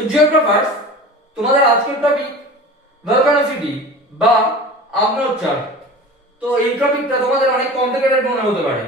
তো জিওগ্রাফার্স, তোমাদের আজকের টপিক ভলকানোসিটি বা আগ্নেয়চাপ। তো এই টপিকটা তোমাদের অনেক কমপ্লিকেটেড মনে হতে পারে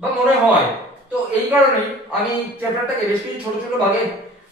বা মনে হয়। তো এই কারণেই আমি চ্যাপ্টারটাকে বেশ কিছু ছোট ছোট ভাগে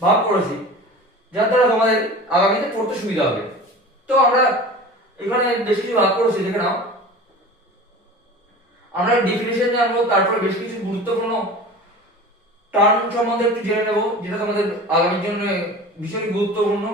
ভাগ করেছি, যার দ্বারা তোমাদের আগামীতে পড়তে সুবিধা হবে। তো আমরা এখানে বেশ কিছু ভাগ করেছি, দেখে নাও। আমরা ডেফিনিশন জানবো, তারপরে বেশ কিছু গুরুত্বপূর্ণ টার্ম সম্বন্ধে একটু জেনে নেব, যেটা তোমাদের আগামীর জন্য ভীষণই গুরুত্বপূর্ণ।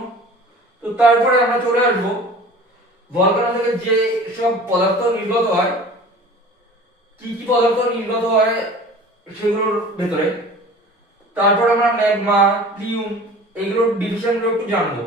তো তারপরে আমরা চলে আসবো ভলকানো থেকে যে সব পদার্থ নির্গত হয়, কি কি পদার্থ নির্গত হয় সেগুলোর ভেতরে। তারপর আমরা ম্যাগমা, প্লিউম, এগুলোর ডিভিশনগুলো একটু জানবো।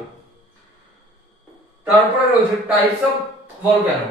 তারপরে রয়েছে টাইপস অফ ভলকানো।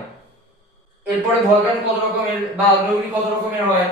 এরপরে ভলকানো কত রকমের বা আগ্নেয়গিরি কত রকমের হয়,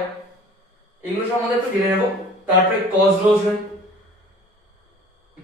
এগুলো সম্বন্ধে একটু জেনে নেব। তারপরে কজ রয়েছে,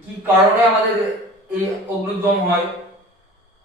কি কারণে আমাদের এই অগ্নুদ্গম হয়।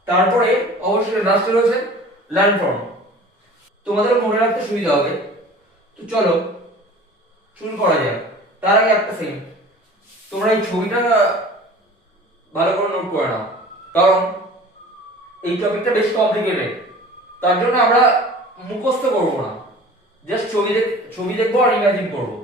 তারপরে অবশ্যই লাস্টে রয়েছে ল্যান্ডফর্ম। তোমাদের মনে রাখতে সুবিধা হবে। তো চলো শুরু করা যাক। তার আগে একটা সেকেন্ড, তোমরা এই ছবিটা ভালো করে নোট করে নাও, কারণ এই টপিকটা বেশ কমপ্লিকেটেড। তার জন্য আমরা মুখস্থ করবো না, জাস্ট ছবি দেখবো আর ইমাজিন করবো।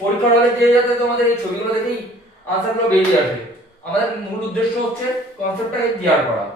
পরীক্ষার হলে যে যাতে তোমাদের এই ছবিগুলো দেখেই আনসারগুলো বেরিয়ে আসে। আমাদের মূল উদ্দেশ্য হচ্ছে কনসেপ্টটাকে ক্লিয়ার করা।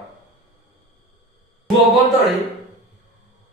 ভূ অভ্যন্তরে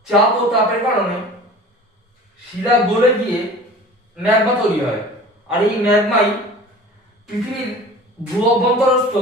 চাপ ও তাপের কারণে শিলা গলে গিয়ে ম্যাগমা তৈরি হয়, আর এই ম্যাগমাই পৃথিবীর ভূ অভ্যন্তরস্থ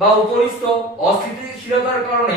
বা উপরিস্থ অস্থিতিশীলতার কারণে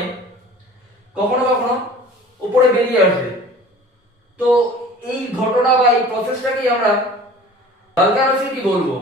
কখনো কখনো উপরে বেরিয়ে আসে। তো এই ঘটনা বা এই প্রসেসটাকেই আমরা ভলকানোসিটি বলবো।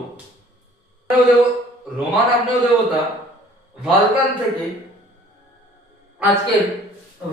রোমান আগ্নেয় দেবতা ভালকান থেকে আজকের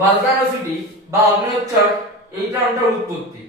ভলকানোসিটি বা আগ্নেয়োচ্ছ্বাস এই টার্মটার উৎপত্তি।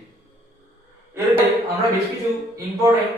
এরপরে আমরা বেশ কিছু ইম্পর্টেন্ট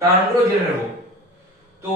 টার্মগুলো জেনে নেব। তো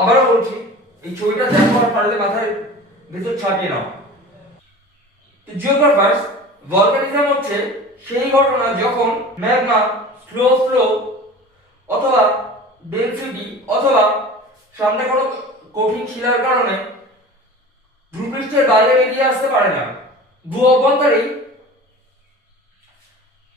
আবারও বলছি, এই ছবিটা দেখো আর পারলে মাথায় ভেতর ছাপিয়ে নাও। তো জিওগ্রাফার্স, ভলকানিজম হচ্ছে সেই ঘটনা যখন ম্যাগমা ফ্লো অথবা ডেনসিটি অথবা সামনে কোনো কঠিন শিলার কারণে ভূপৃষ্ঠের বাইরে বেরিয়ে আসতে পারে না, ভূ অভ্যন্তরেই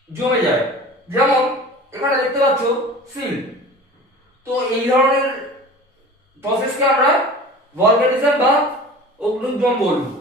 জমে যায়। যেমন এখানে দেখতে পাচ্ছ সিল। তো এই ধরনের প্রসেসকে আমরা ভলকানিজম বা অগ্নুদ্গম বলবো।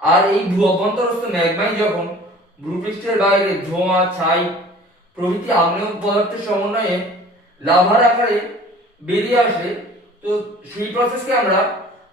আর এই ভূ অভ্যন্তরস্থ ম্যাগমাই যখন ভূপৃষ্ঠের বাইরে ধোঁয়া, ছাই প্রভৃতি আগ্নেয় পদার্থের সমন্বয়ে লাভার আকারে বেরিয়ে আসে, তো সেই প্রসেসকে আমরা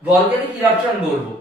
ভলক্যানিক ইরাপশন বলবো।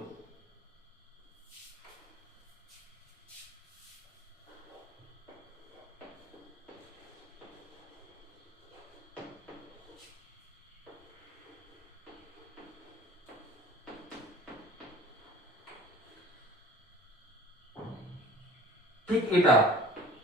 ঠিক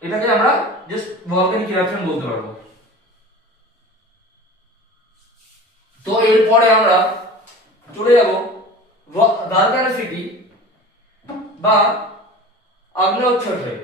এটাকে আমরা জাস্ট ভলক্যানিক ইরাপশন বলতে পারবো। তো এরপরে আমরা চলে যাব ভলকানোসিটি বা আগ্নেয়োচ্ছ্বাসে।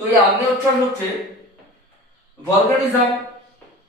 তো এই আগ্নেয়োচ্ছ্বাস হচ্ছে ভলকানিজম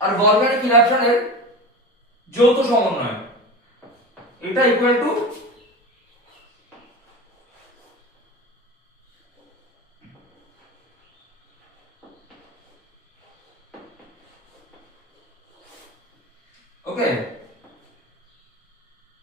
আর ভলক্যানিক ইরাপশনের যৌথ সমন্বয়। এটা ইকুয়াল টু ওকে,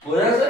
বোঝা গেছে?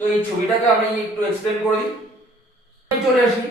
তো এই ছবিটাকে আমি একটু এক্সপ্লেন করে দিই। আমি চলে আসি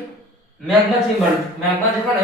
ম্যাগমা চেম্বার। ম্যাগমা যেখানে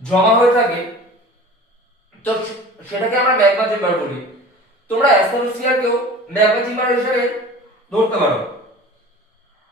জমা হয়ে থাকে, তো সেটাকে আমরা ম্যাগমা চেম্বার বলি। তোমরা অ্যাস্ট্রোস্ফিয়ারকেও ম্যাগমা চেম্বার হিসেবে ধরতে পারো।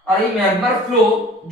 আর এই ম্যাগমার ফ্লো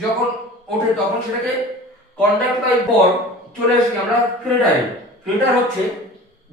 যখন ওঠে তখন সেটাকে কন্ডাক্ট বাই পর চলে আসি আমরা ক্রেটারে। ক্রেটার হচ্ছে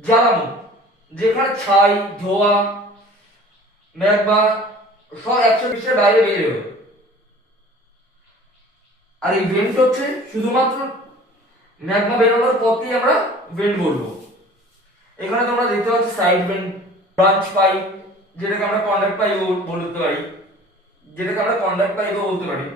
জ্বালামুখ, যেখানে ছাই, ধোঁয়া, ম্যাগমা সব একসাথে মিশে বাইরে বের হয়। আর এই ভেন্ট হচ্ছে শুধুমাত্র ম্যাগমা বেরোনোর পথেই আমরা ভেন্ট বলবো। এখানে তোমরা দেখতে পাচ্ছ সাইড ভেন্ট, ব্রাঞ্চ পাইপ, যেটাকে আমরা কন্ডাক্ট পাইপ বলতে পারি,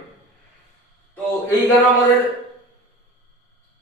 তো এই গেল আমাদের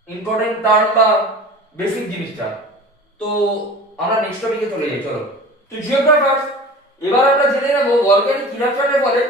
ইম্পর্টেন্ট টার্ম বা বেসিক জিনিসটা। তো আমরা নেক্সট টপিকে চলে যাই। চলো, তো জিওগ্রাফার্স, এবার আমরা জেনে নেব ভলক্যানিক ইরাপশনের ফলে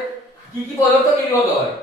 কি কি পদার্থ নির্গত হয়।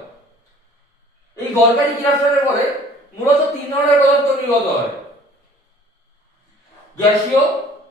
এই ভলক্যানিক ইরাপশনের ফলে মূলত তিন ধরনের পদার্থ নির্গত হয়: গ্যাসীয়,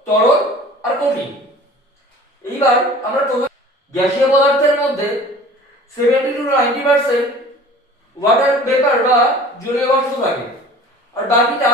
তরল আর কঠিন। এইবার আমরা গ্যাসীয় পদার্থের মধ্যে 70 to 90% ওয়াটার ভেপার বা জলীয় বাষ্প থাকে, আর বাকিটা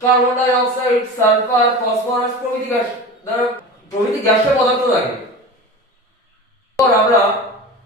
carbon die oxide, sulphur, phosphorus প্রভৃতি গ্যাসীয় পদার্থ থাকে। এরপর আমরা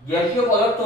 গ্যাসীয় পদার্থ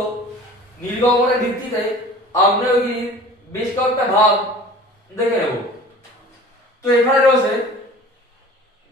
নির্গমনের ভিত্তিতে আগ্নেয়গিরির বেশ কয়েকটা ভাগ দেখে নেব। তো এখানে রয়েছে,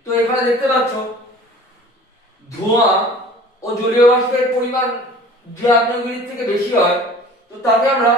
তো এখানে দেখতে পাচ্ছ ধোঁয়া ও জলীয় বাষ্পের পরিমাণ যে আগ্নেয়গিরির থেকে বেশি হয়, তো তাকে আমরা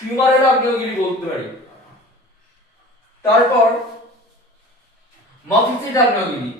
ফিউমারের আগ্নেয়গিরি বলতে পারি। তারপর মফিসিট আগ্নেয়গিরি,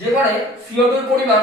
যেখানে CO2 এর পরিমাণ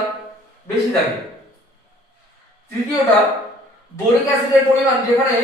বেশি থাকে। তৃতীয়টা বোরিক অ্যাসিডের পরিমাণ যেখানে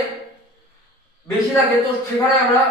বেশি থাকে, তো সেখানে আমরা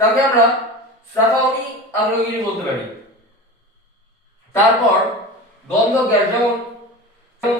তাকে আমরা সাফাওনি আগ্নেয়গিরি বলতে পারি। তারপর গন্ধ গ্যাস, যেমন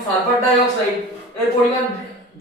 সালফার ডাই অক্সাইড এর পরিমাণ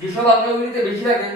যেসব আগ্নেয়গিরিতে বেশি থাকে,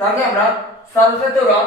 তাকে আমরা সালফেটোরা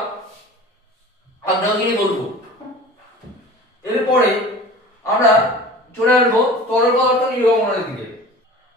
আগ্নেয়গিরি বলবো। এরপরে আমরা চলে আসবো তরল পদার্থ নির্গমনের দিকে।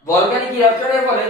ভলক্যানিক ইরাপশনের ফলে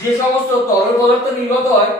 যে সমস্ত তরল পদার্থ নির্গত হয়,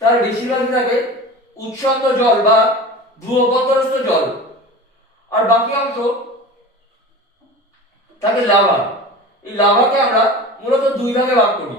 তার বেশিরভাগই থাকে উৎসন্ত জল বা ভূ-অভ্যন্তরস্থ জল, আর বাকি অংশ থাকে লাভা। এই লাভাকে আমরা মূলত দুই ভাগে ভাগ করি,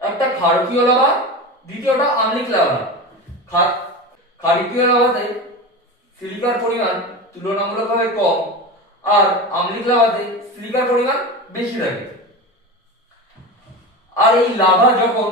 একটা ক্ষারকীয় লাভা, দ্বিতীয়টা আম্লিক লাভা। ক্ষারকীয় লাভাতে সিলিকার পরিমাণ তুলনামূলকভাবে কম, আর আম্লিক লাভাতে সিলিকার পরিমাণ বেশি থাকে। আর এই লাভা যখন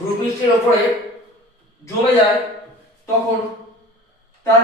ভূপৃষ্ঠের উপরে জমে যায়, তখন তার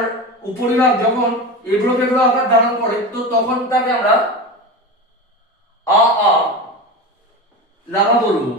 উপরিভাগ যখন এবড়ো খেবড়ো আকার ধারণ করে, তো তখন তাকে আমরা লাভা বলবো।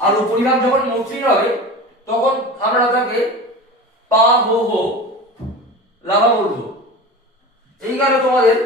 আর উপরিভাগ যখন মসৃণ হবে, তখন আমরা তাকে পা হো হো লাভা বলবো। এই গেল তোমাদের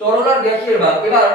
তরল আর গ্যাসের ভাগ। এবার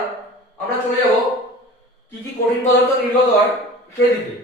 আমরা চলে যাব কি কি কঠিন পদার্থ নির্গত হয় সেই দিকে।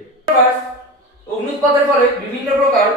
অগ্নুৎপাতের ফলে বিভিন্ন প্রকার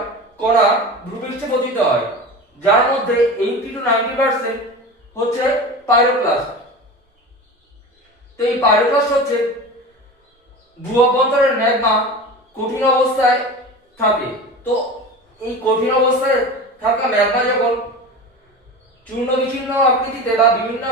কণা ভূপৃষ্ঠে পতিত হয়, যার মধ্যে 80 to 90% হচ্ছে পাইরোক্লাস্ট। তো এই পাইরোক্লাস্ট হচ্ছে ভূ অভ্যন্তরের ম্যাগমা কঠিন অবস্থায় থাকে। তো এই কঠিন অবস্থায় থাকা ম্যাগমা যখন চূর্ণ বিচ্ছিন্ন আকৃতিতে বা বিভিন্ন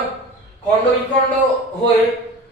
খণ্ড বিখণ্ড হয়ে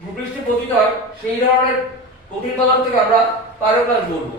ভূপৃষ্ঠে পতিত হয়, সেই ধরনের কঠিন পদার্থকে আমরা পাইরোক্লাস্ট বলবো।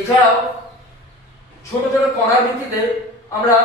এছাড়াও ছোট ছোট কণার ভিত্তিতে আমরা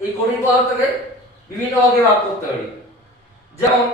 এই কঠিন পদার্থকে বিভিন্ন ভাগে ভাগ করতে পারি। যেমন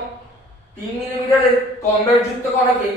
3 মিলিমিটারের কম ব্যাসযুক্ত কণাকে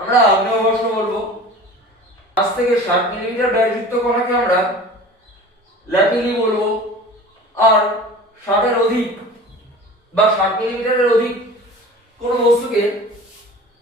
আমরা আগ্নেয়ভস্ম বলবো, 5 থেকে 7 মিলিমিটার ব্যাসযুক্ত কণাকে আমরা ল্যাপিলি বলবো, আর 60 এর অধিক বা 60 মিলিমিটারের অধিক কোন বস্তুকে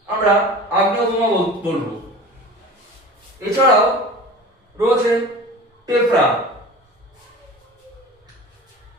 আমরা আগ্নেয়বোমা বলবো। এছাড়াও রয়েছে টেফ্রা,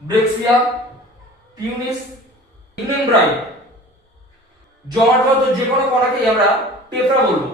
ব্রেক্সিয়া, পিউনিস, ইমেমব্রাইট। জমাটবদ্ধ যে কোনো কণাকেই আমরা টেফ্রা বলবো।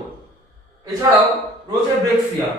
এছাড়াও রয়েছে ব্রেক্সিয়া।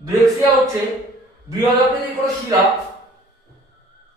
ব্রেক্সিয়া হচ্ছে বৃহদাকৃতির কোনো শিলা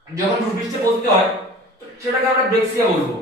যখন ভূপৃষ্ঠে পতিত হয়, সেটাকে আমরা ব্রেক্সিয়া বলবো।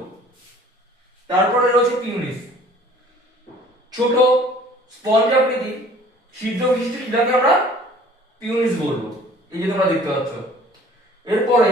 তারপরে রয়েছে পিউনিস, ছোট স্পঞ্জ আকৃতি ছিদ্র বিশিষ্ট শিলাকে আমরা পিউনিস বলবো, এই যে তোমরা দেখতে পাচ্ছ। এরপরে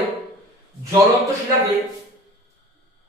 জ্বলন্ত শিলাকে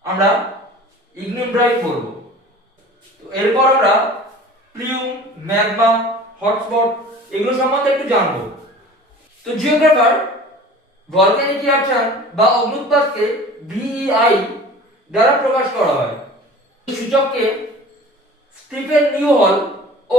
আমরা ইগনিউম-ব্রাইট বলবো। তো এরপর আমরা প্লিউম, ম্যাগমা, হটস্পট এগুলো সম্বন্ধে একটু জানবো। তো জিওগ্রাফার ভলক্যানিক ইরাপশন বা অগ্নুৎপাতকে VEI দ্বারা প্রকাশ করা হয়। এই সূচককে স্টিফেন নিউহল ও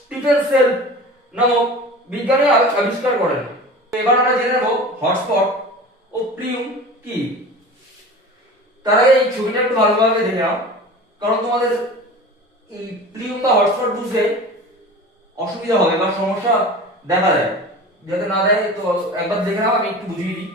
স্টিফেন সেল নামক বিজ্ঞানী আবিষ্কার করেন। তো এবার আমরা জেনে নেব হটস্পট ও প্লিউম কি। তার আগে এই ছবিটা একটু ভালোভাবে দেখে নাও, কারণ তোমাদের এই প্লিউম বা হটস্পট বুঝতে অসুবিধা হবে বা সমস্যা দেখা যায়, যাতে না দেয় তো একবার দেখে নাও, আমি একটু বুঝিয়ে দিই।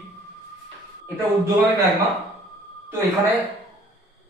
এটা ঊর্ধ্বগামী ম্যাগমা। তো এখানে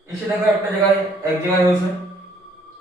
এসে দেখো একটা জায়গায় এক জায়গায় হয়েছে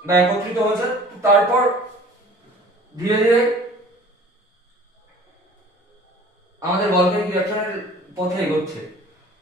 বা একত্রিত হয়েছে, তারপর ধীরে ধীরে আমাদের ভলক্যানিক রিঅ্যাকশনের পথে এগোচ্ছে।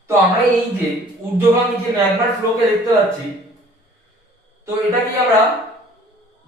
তো আমরা এই যে ঊর্ধ্বগামী যে ম্যাগমার ফ্লোকে দেখতে পাচ্ছি, তো এটাকে আমরা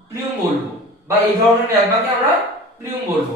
প্লিউম বলবো, বা এই ধরনের ম্যাগমাকে আমরা প্লিউম বলবো।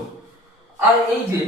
আর এই যে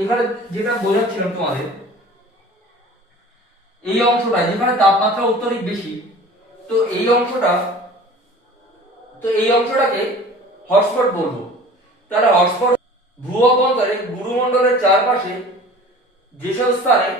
এখানে যেটা বোঝাচ্ছিলাম তোমাদের, এই অংশটা যেখানে তাপমাত্রা অত্যধিক বেশি, তো এই অংশটাকে হটস্পট বলবো। তাহলে হটস্পট ভূঅভ্যন্তরে গুরুমণ্ডলের চারপাশে যেসব স্থানে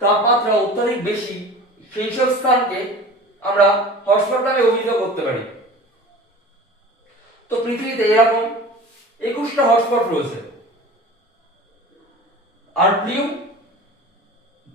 তাপমাত্রা অত্যধিক বেশি, সেই সব স্থানকে আমরা হটস্পট নামে অভিহিত করতে পারি। তো পৃথিবীতে এরকম 21টা হটস্পট রয়েছে। আর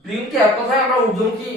প্লিউমকে এক কথায় আমরা ঊর্ধ্বমুখী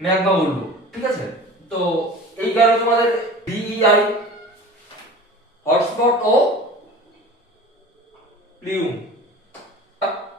ম্যাগমা বলবো, ঠিক আছে? তো এই গেল তোমাদের ডিইআই, হটস্পট ও প্লিউম।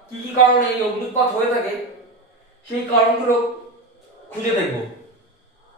কি কি কারণে এই অগ্নুৎপাত হয়ে থাকে সেই কারণগুলো খুঁজে দেখব।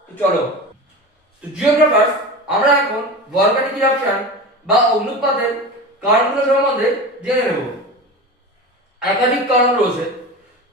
তো চলো, তো জিওগ্রাফার্স, আমরা এখন ভলক্যানিক ইরাপশন বা অগ্নুৎপাতের কারণগুলো সম্বন্ধে জেনে নেব। একাধিক কারণ রয়েছে,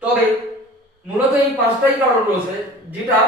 তবে মূলত এই 5টাই কারণ রয়েছে যেটা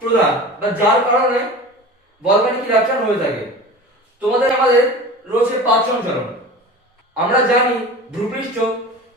প্রধান বা যার কারণে ভলক্যানিক ইরাপশন হয়ে থাকে। আমাদের রয়েছে 5 সঞ্চালন। আমরা জানি ভূপৃষ্ঠ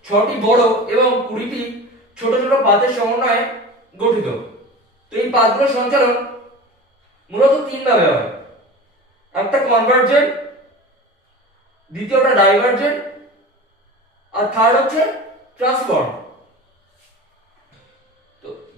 6টি বড় এবং 20টি ছোট ছোট পাতের সমন্বয়ে গঠিত। তো এই পাতগুলো সঞ্চালন মূলত 3 ভাবে হয়। একটা কনভার্জেন্ট, দ্বিতীয়টা ডাইভার্জেন্ট, আর থার্ড হচ্ছে ট্রান্সফর্ম।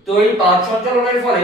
তো এই পাত সঞ্চালনের ফলে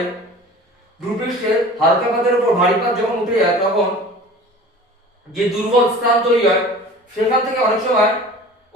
ভূপৃষ্ঠে হালকা পাতের উপর ভারী পাত যখন উঠে যায়, তখন যে দুর্বল স্থান তৈরি হয়, সেখান থেকে অনেক সময়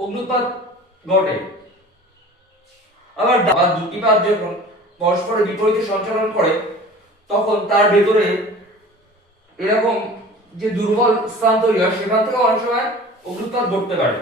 অগ্নুৎপাত ঘটে। আবার দুটি পাত যখন পরস্পরের বিপরীতে সঞ্চালন করে, তখন তার ভেতরে এরকম যে দুর্বল স্থান তৈরি হয়, সেখান থেকে অনেক সময় অগ্নুৎপাত ঘটতে পারে।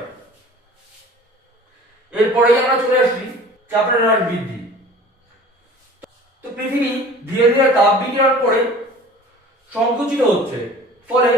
এরপরে আমরা চলে আসি চাপের হ্রাস বৃদ্ধি। তো পৃথিবী ধীরে ধীরে তাপ বিকিরণ করে সংকুচিত হচ্ছে, ফলে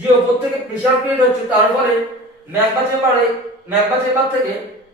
যে উপর থেকে প্রেসার ক্রিয়েট হচ্ছে, তার ফলে ম্যাগমা চেম্বার থেকে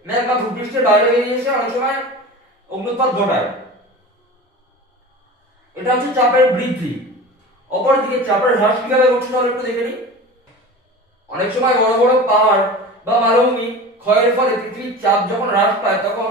ম্যাগমা ভূপৃষ্ঠের বাইরে বেরিয়ে এসে অনেক সময় অগ্নুৎপাত ঘটায়। এটা হচ্ছে চাপের বৃদ্ধি। অপরদিকে চাপের হ্রাস কিভাবে ঘটছে তাহলে একটু দেখে নিই। অনেক সময় বড় বড় পাহাড় বা মালভূমি ক্ষয়ের ফলে পৃথিবীর চাপ যখন হ্রাস পায়, তখন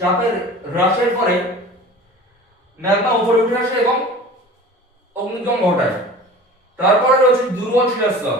চাপের হ্রাসের ফলে ম্যাগমা উপরে উঠে আসে এবং অগ্নিগম ঘটায়। তারপরে রয়েছে দুর্বল শিলাস্তর।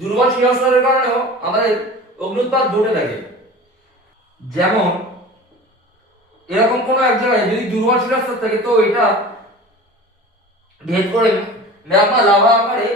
দুর্বল শিলাস্তরের কারণেও আমাদের অগ্নুৎপাত ঘটে থাকে। যেমন এরকম কোন এক জায়গায় যদি দুর্বল শিলাস্তর থাকে, তো এটা ভেদ করে ম্যাগমা লাভা আকারে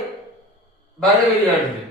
বাইরে বেরিয়ে আসবে।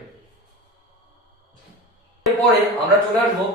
এরপরে আমরা চলে আসবো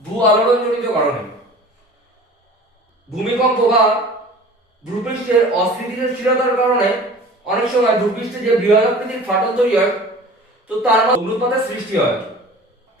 ভূ আলোড়ন জনিত কারণে। ভূমিকম্প বা ভূপৃষ্ঠের অস্থিতিশীলতার কারণে অনেক সময় ভূপৃষ্ঠে যে বৃহদাকৃতির ফাটল তৈরি হয়, তো তার মধ্যে অগ্নুৎপাতের সৃষ্টি হয়।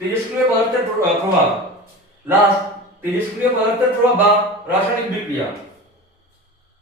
তেজস্ক্রিয় পদার্থের প্রভাব, তেজস্ক্রিয় পদার্থের প্রভাব বা রাসায়নিক বিক্রিয়া।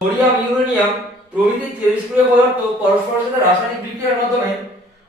থোরিয়াম, ইউরেনিয়াম প্রভৃতি তেজস্ক্রিয় পদার্থ পরস্পরের সাথে রাসায়নিক বিক্রিয়ার মাধ্যমে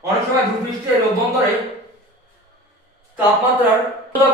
অনেক সময় ভূপৃষ্ঠের অভ্যন্তরে তাপমাত্রার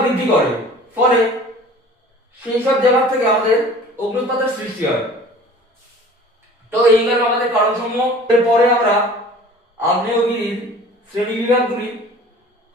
বৃদ্ধি করে, ফলে সেই সব জায়গা থেকে আমাদের অগ্নুৎপাতের সৃষ্টি হয়। তো এই গেল আমাদের কারণসমূহ। এরপরে আমরা আগ্নেয়গিরির শ্রেণীবিভাগগুলি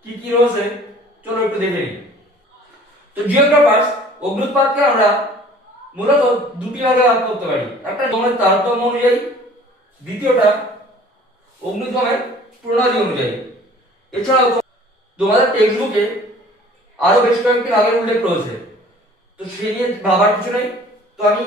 কি কি রয়েছে চলো একটু দেখে নিই। তো জিওগ্রাফার্স, অগ্নুৎপাতকে আমরা মূলত দুটি ভাগে ভাগ করতে পারি। একটা দমের তারতম্য অনুযায়ী, দ্বিতীয়টা অগ্নিদমের প্রণালী অনুযায়ী। এছাড়াও তোমাদের টেক্সট বুকে আরো বেশ কয়েকটি ভাগের উল্লেখ রয়েছে, তো সে নিয়ে ভাবার কিছু নেই। তো আমি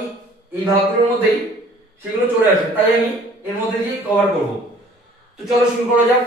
এই ভাগগুলোর মধ্যেই সেগুলো চলে আসে, তাই আমি এর মধ্যে দিয়ে কভার করব। তো চলো শুরু করা যাক।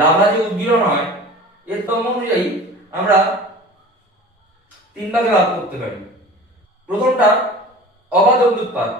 লাভা যে উদ্গীরণ হয়, এর তম্য অনুযায়ী আমরা 3 ভাগে ভাগ করতে পারি। প্রথমটা অবাধ অগ্নুৎপাত,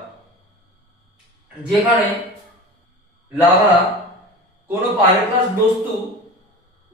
যেখানে লাভা কোনো পাইরোক্লাস বস্তু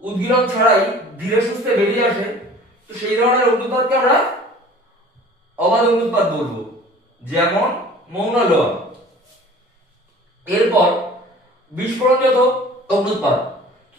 উদ্গীরণ ছাড়াই ধীরে সুস্থে বেরিয়ে আসে, তো সেই ধরনের অগ্নুৎপাতকে আমরা অবাধ অগ্নুৎপাত বলবো, যেমন মৌনা লোহা। এরপর বিস্ফোরণজাত অগ্নুৎপাত,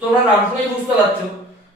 তোমরা নাম শুনেই বুঝতে পারছো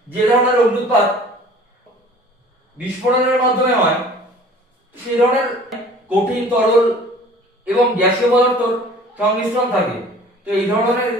যে ধরনের অগ্নুৎপাত বিস্ফোরণের মাধ্যমে হয়, সেই ধরনের কঠিন, তরল এবং গ্যাসীয় পদার্থর সংমিশ্রণ থাকে। তো এই ধরনের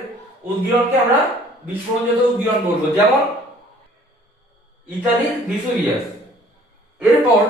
উদ্গীরণকে আমরা বিস্ফোরণজাত উদ্গীরণ বলবো, যেমন ইত্যাদি ভিসুভিয়াস। এরপর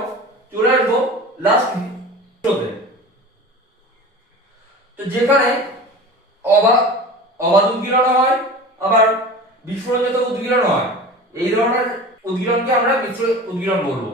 চলে আসবো লাস্ট তে, তো যেখানে অবাধ উদ্গীরণ হয় আবার বিস্ফোরণজাত উদ্গীরণ হয়, এই ধরনের উদ্গীরণকে আমরা মিশ্র উদ্গীরণ বলবো,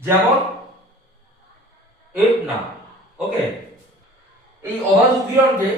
যেমন এটনা। ওকে, এই অবাধ উদ্গীরণকে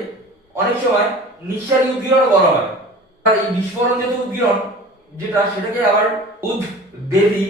অনেক সময় নিঃসারী উদ্গীরণ বলা হয়। আর এই বিস্ফোরণজাত উদ্গীরণ যেটা, সেটাকে আবার উদ্বেদী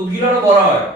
উদ্গীরণ বলা হয়।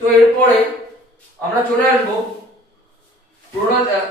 তো এরপরে আমরা চলে আসবো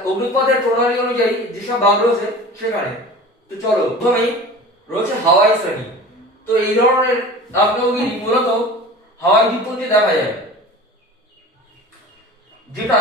অগ্নুৎপাতের প্রণালী অনুযায়ী যেসব ভাগ রয়েছে সেখানে। তো চলো, প্রথমেই রয়েছে হাওয়াই শ্রেণী। তো এই ধরনের আগ্নেয়গিরি মূলত হাওয়াই দ্বীপপুঞ্জে দেখা যায়, যেটা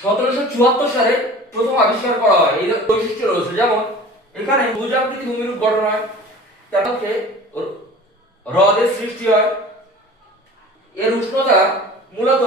1774 সালে প্রথম আবিষ্কার করা হয়। এই বৈশিষ্ট্য রয়েছে, যেমন এখানে ভূজাকৃতি ভূমিরূপ গঠন হয়, তার মধ্যে হ্রদের সৃষ্টি হয়। এর উষ্ণতা মূলত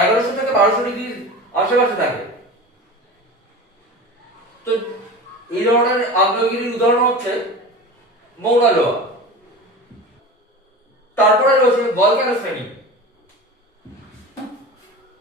1100 থেকে 1200 ডিগ্রির আশেপাশে থাকে। তো এই ধরনের আগ্নেয়গিরির উদাহরণ হচ্ছে মৌনা লোহা। তারপরে রয়েছে ভলক্যানো শ্রেণী।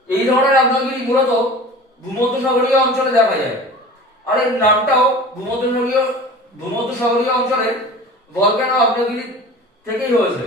এই ধরনের আগ্নেয়গিরি মূলত ভূমধ্যসাগরীয় অঞ্চলে দেখা যায়, আর এর নামটাও ভূমধ্যসাগরীয় অঞ্চলের ভলক্যানো আগ্নেয়গিরি থেকেই হয়েছে।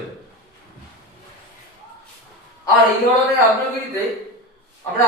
আর এই ধরনের আগ্নেয়গিরিতে আমরা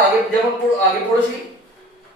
আগে পড়েছি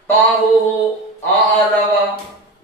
পা হো হো, আ আ লাভা,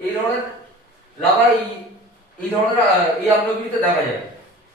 এই ধরনের লাভা এই ধরনের এই আগ্নেয়গিরিতে দেখা যায়।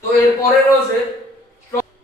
তো এরপরে রয়েছে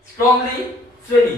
স্ট্রংলি শ্রেণী।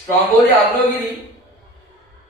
স্ট্রংলি আগ্নেয়গিরি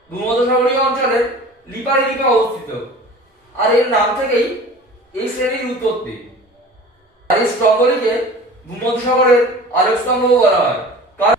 ভূমধ্যসাগরীয় অঞ্চলের লিপারি দ্বীপে অবস্থিত, আর এর নাম থেকেই এই শ্রেণীর উৎপত্তি। আর এই স্ট্রংলিকে ভূমধ্যসাগরের আলোকস্তম্ভ বলা হয়।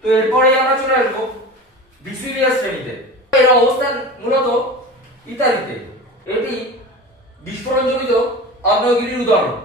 তো এরপরে আমরা চলে আসবো ভিসুভিয়াস শ্রেণীতে। এর অবস্থান মূলত ইতালিতে। এটি বিস্ফোরণজনিত আগ্নেয়গিরির উদাহরণ।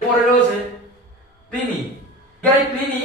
পরে রয়েছে প্লিনি। প্লিনি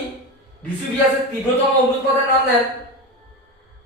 ভিসুভিয়াসের তীব্রতম অগ্নুৎপাতের নাম দেন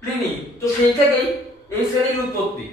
প্লিনি। তো সেই থেকেই এই শ্রেণীর উৎপত্তি।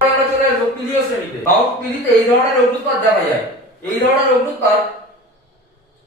আমরা চলে আসবো পিলিয় শ্রেণীতে। মাউন্ট পিলিতে এই ধরনের অগ্নুৎপাত দেখা যায়। এই ধরনের অগ্নুৎপাত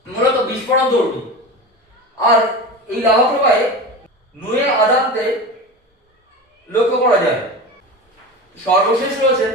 মূলত বিস্ফোরণধর্মী, আর এই লাভা প্রবাহে নুয়ে আদান্তে লক্ষ্য করা যায়। সর্বশেষ রয়েছে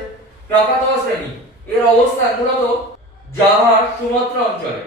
ক্রাকাতোয়া শ্রেণী। এর অবস্থান মূলত জাভা সুমাত্রা অঞ্চলে।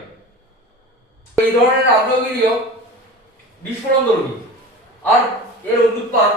এই ধরনের আগ্নেয়গিরিও বিস্ফোরণধর্মী, আর এর অগ্নুৎপাত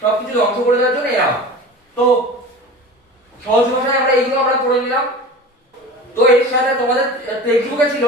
সবকিছু ধ্বংস করে দেওয়ার জন্য এরা। তো সহজ ভাষায় আমরা পড়ে নিলাম। তো এর সাথে তোমাদের টেক্সট বুকে ছিল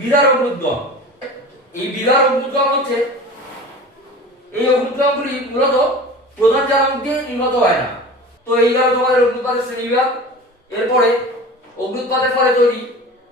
বিদার অগ্নুদ্গম। এই বিদার অগ্নুদ্গম হচ্ছে, এই অগ্নুদ্গমগুলি মূলত প্রধান জ্বালামুখ দিয়ে নির্গত হয় না। তো এই গেল তোমাদের অগ্নুৎপাতের শ্রেণীবিভাগ। এরপরে অগ্নুৎপাতের ফলে তৈরি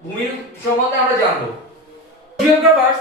ভূমিরূপ সম্বন্ধে আমরা জানবো। জিওগ্রাফার্স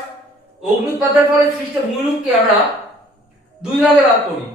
অগ্নুৎপাতের ফলে সৃষ্ট ভূমিরূপকে আমরা দুই ভাগে ভাগ করি।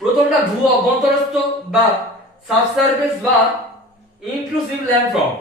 প্রথমটা ভূ অভ্যন্তরস্থ বা সাবসারফেস বা ইনক্লুসিভ ল্যান্ডফর্ম,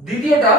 দ্বিতীয়টা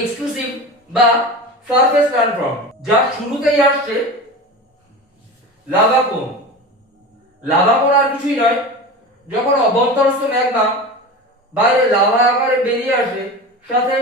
এক্সক্লুসিভ বা সারফেস ল্যান্ডফর্ম, যা শুরুতেই আসছে লাভা কোন। লাভা কোন আর কিছুই নয়, যখন অভ্যন্তরস্থ ম্যাগমা বাইরে লাভা আকারে বেরিয়ে আসে, সাথে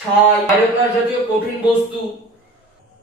ছাই, পাইরোক্লাস জাতীয় কঠিন বস্তু,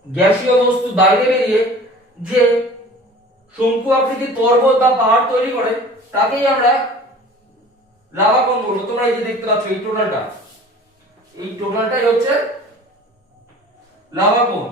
গ্যাসীয় বস্তু বাইরে বেরিয়ে যে শঙ্কু আকৃতির পর্বত বা পাহাড় তৈরি করে, তাকেই আমরা লাভা কোন বলবো। তোমরা এই যে দেখতে পাচ্ছ, এই টোটালটাই হচ্ছে লাভা কোন।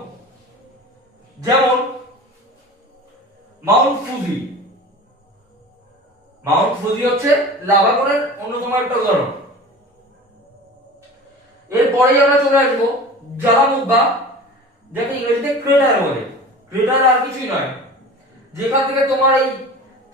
যেমন মাউন্ট ফুজি হচ্ছে লাভা কোনের অন্যতম একটা উদাহরণ। এরপরেই আমরা চলে আসবো জ্বালামুখ বা যাকে ইংরেজিতে ক্রেটার বলে। ক্রেটার আর কিছুই নয়, যেখান থেকে তোমার এই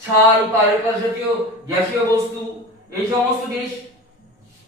ছাই, পাইরেট জাতীয় গ্যাসীয় বস্তু এই সমস্ত জিনিস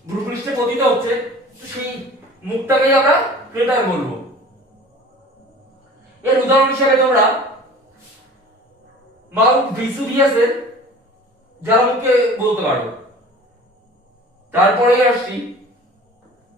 ভূপৃষ্ঠে পতিত হচ্ছে, তো সেই মুখটাকেই আমরা ক্রেটার বলবো। এর উদাহরণ হিসেবে তোমরা মাউন্ট ভেসুভিয়াসের জ্বালামুখকে বলতে পারো। তারপরেই আসছি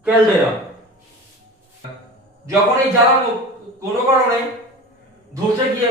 ক্যালডেরা। যখন এই জ্বালামুখ কোনো কারণে ধসে গিয়ে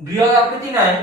বৃহৎ আকৃতি নেয়,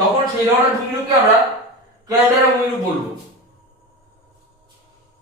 তখন সেই ধরনের ভূমিরূপকে আমরা ক্যালডেরা ভূমিরূপ বলবো।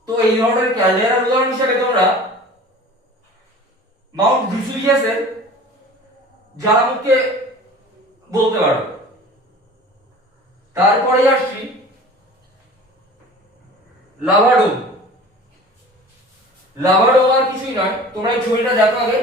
তো এই ধরনের ক্যালডেরার উদাহরণ হিসেবে তোমরা মাউন্ট ভেসুভিয়াসের জ্বালামুখকে বলতে পারো। তারপরে আসছি লাভা ডোম। লাভা ডোম আর কিছুই নয়, তোমরা এই ছবিটা দেখো, আগে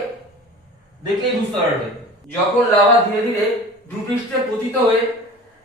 দেখলেই বুঝতে পারবে। যখন লাভা ধীরে ধীরে ভূপৃষ্ঠে পতিত হয়ে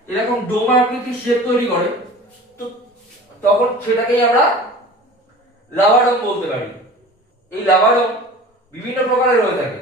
এরকম ডোম আকৃতির শেপ তৈরি করে, তো তখন সেটাকেই আমরা লাভা ডোম বলতে পারি। এই লাভা ডোম বিভিন্ন প্রকারের হয়ে থাকে,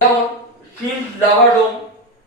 যেমন শিল্ড লাভা ডোম,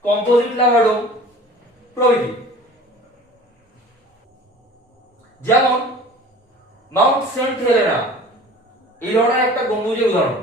কম্পোজিট লাভা ডোম প্রভৃতি। যেমন মাউন্ট সেন্ট হেলেনা এই ধরনের একটা গম্বুজের উদাহরণ।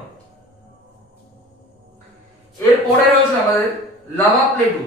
এরপরে রয়েছে আমাদের লাভা প্লেটু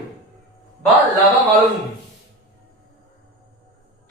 বা লাভা মালভূমি।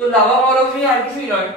তো লাভা মালভূমি আর কিছুই নয়,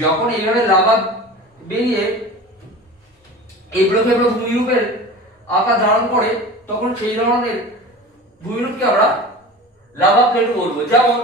যখন এইভাবে লাভা বেরিয়ে এবড়ো খেবড়ো ভূমিরূপের আকার ধারণ করে, তখন সেই ধরনের ভূমিরূপকে আমরা লাভা প্লেটু বলবো। যেমন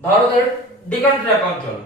ভারতের ডেকান ট্র্যাপ অঞ্চল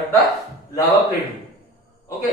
একটা লাভা প্লেটু। ওকে,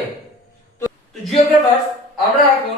তো জিওগ্রাফার্স আমরা এখন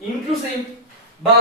ইনক্লুসিভ বা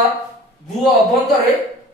ভূ অভ্যন্তরে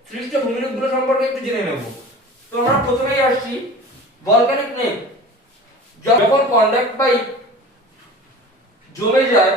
সৃষ্ট ভূমিরূপগুলো সম্পর্কে একটু জেনে নেব। তো আমরা প্রথমেই আসছি ভলক্যানিক নেক। যখন কন্ডাক্ট পাইপ জমে যায়,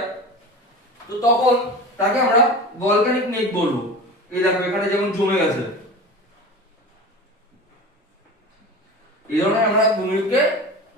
তো তখন তাকে আমরা ভলক্যানিক নেক বলবো। এই দেখো এখানে যেমন জমে গেছে, এই ধরনের আমরা ভূমিরূপকে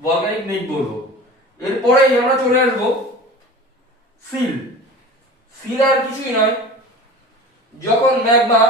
ভলক্যানিক নেক বলবো। এরপরেই আমরা চলে আসবো সিল। সিল আর কিছুই নয়, যখন ম্যাগমা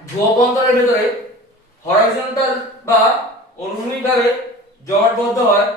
ভূ অভ্যন্তরের ভেতরে হরাইজন্টাল বা অনুভূমিকভাবে জমাটবদ্ধ হয়,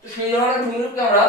তো সেই ধরনের ভূমিরূপকে আমরা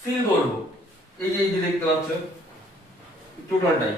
সিল বলবো। এই যে দেখতে পাচ্ছ টোটালটাই,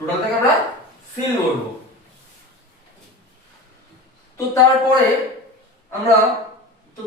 টোটালটাকে আমরা সিল বলবো। তো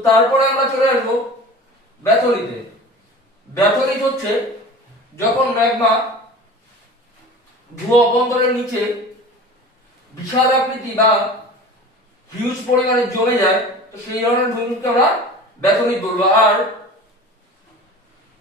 তারপরে আমরা চলে আসবো ব্যাথলিতে। ব্যাথলিট হচ্ছে যখন ম্যাগমা ভূ অভ্যন্তরের নিচে বিশাল আকৃতি বা হিউজ পরিমাণে জমে যায়, তো সেই ধরনের ভূমিরূপকে আমরা ব্যাথলিট বলবো। আর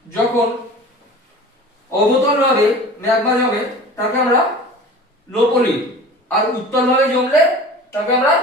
যখন অবতল ভাবে ম্যাগমা জমে, তাকে আমরা লোপোলিট। আর উত্তল ভাবে জমলে তাকে আমরা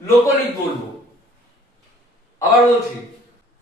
লোপোলিট বলবো। আবার বলছি,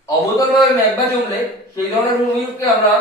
অবতল ভাবে ম্যাগমা জমলে সেই ধরনের ভূমিরূপকে আমরা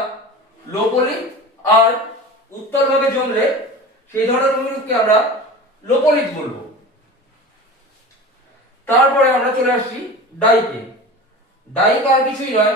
লোপোলিট, আর উত্তল ভাবে জমলে সেই ধরনের ভূমিরূপকে আমরা লোপোলিট বলবো। তারপরে আমরা চলে আসছি ডাইকে। ডাইক আর কিছুই নয়,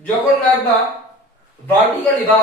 যখন ম্যাগমা ভার্টিক্যালি বা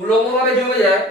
উল্লম্বভাবে জমে যায়,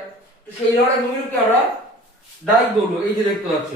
তো সেই ধরনের ভূমিরূপকে আমরা ডাইক বলবো। এই যে দেখতে পাচ্ছ।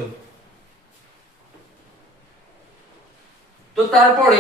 তো তারপরে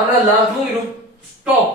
আমরা লাস্ট ভূমিরূপ স্টক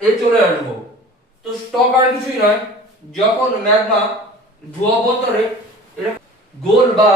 এ চলে আসবো। তো স্টক আর কিছুই নয়, যখন ম্যাগমা ভূ অভ্যন্তরে এরকম গোল বা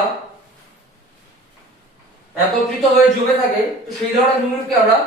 একত্রিত হয়ে জমে থাকে, তো সেই ধরনের ভূমিরূপকে আমরা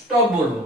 স্টক বলবো।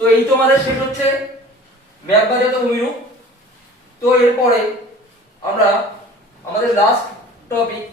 তো এই তোমাদের শেষ হচ্ছে ম্যাগমাজাত ভূমিরূপ। তো এরপরে আমরা আমাদের লাস্ট টপিক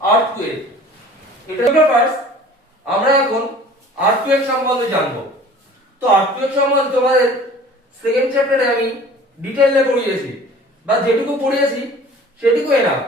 আর্থকুয়েক। এটা ফার্স্ট আমরা এখন আর্থকুয়েক সম্বন্ধে জানবো। তো আর্থকুয়েক সম্বন্ধে তোমাদের সেকেন্ড চ্যাপ্টারে আমি ডিটেইলে পড়িয়েছি, বা যেটুকু পড়িয়েছি সেটুকু এনাফ।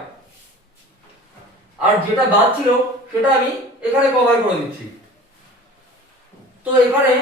আর যেটা বাদ ছিল সেটা আমি এখানে কভার করে দিচ্ছি। তো এখানে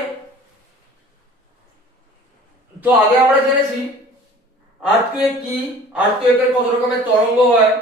তো আগে আমরা জেনেছি আর্থকুয়েক কি, আর্থকুয়েকের কত রকমের তরঙ্গ হয়।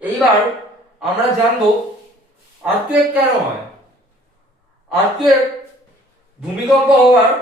এইবার আমরা জানবো আর্থকুয়েক কেন হয়? আর্থকুয়েক ভূমিকম্প হওয়ার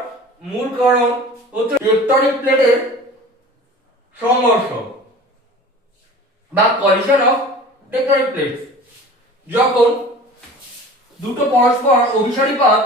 মূল কারণ হচ্ছে টেকটনিক প্লেটের সংঘর্ষ বা কলিশন অফ টেকটনিক প্লেটস। যখন দুটো পরস্পর অভিসারী পাত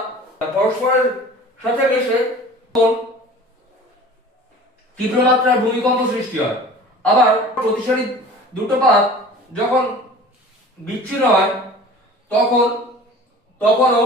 পরস্পরের সাথে মিশে তখন তীব্র মাত্রার ভূমিকম্প সৃষ্টি হয়। আবার প্রতিসারী দুটো পাত যখন বিচ্ছিন্ন হয় তখনও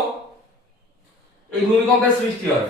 এই ভূমিকম্পের সৃষ্টি হয়।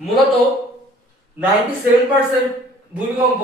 মূলত 97% ভূমিকম্প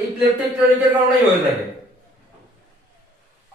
এই প্লেট টেকটনিকের কারণেই হয়ে থাকে।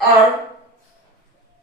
আর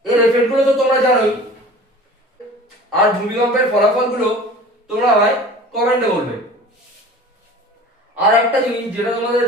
এর এফেক্টগুলো তো তোমরা জানোই। আর ভূমিকম্পের ফলাফলগুলো তোমরা আমায় কমেন্টে বলবে। আর একটা জিনিস যেটা তোমাদের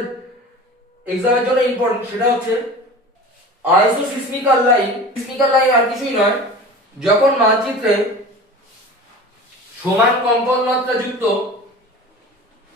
এক্সামের জন্য ইম্পর্টেন্ট, সেটা হচ্ছে আইসোসিসমিক্যাল লাইন। সিসমিক্যাল লাইন আর কিছুই নয়, যখন মানচিত্রে সমান কম্পন মাত্রা যুক্ত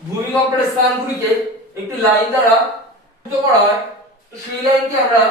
ভূমিকম্পের স্থানগুলিকে একটি লাইন দ্বারা যুক্ত করা হয়, তো সেই লাইনকে আমরা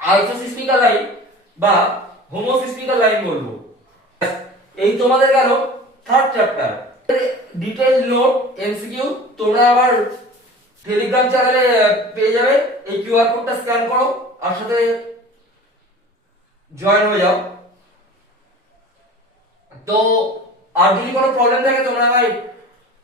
আইসোসিসমিক্যাল লাইন বা হোমোসিসমিক্যাল লাইন বলবো। এই তোমাদের গেল third chapter. Detail note MCQ তোমরা আবার টেলিগ্রাম চ্যানেলে পেয়ে যাবে। এই কিউআর কোডটা স্ক্যান করো আর সাথে জয়েন হয়ে যাও। তো আর যদি কোনো প্রবলেম থাকে তোমরা আমায়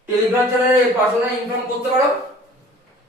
টেলিগ্রাম চ্যানেলে পার্সোনালি ইনফর্ম করতে পারো।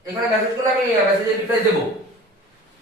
এখানে মেসেজ করলে আমি মেসেজের রিপ্লাই দেব,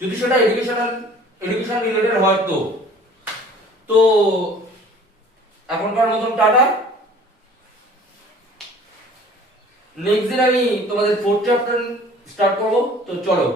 যদি সেটা এডুকেশন রিলেটেড হয়। তো এখনকার মতন টাটা। নেক্সট দিন আমি তোমাদের ফোর্থ চ্যাপ্টার স্টার্ট করবো, তো চলো।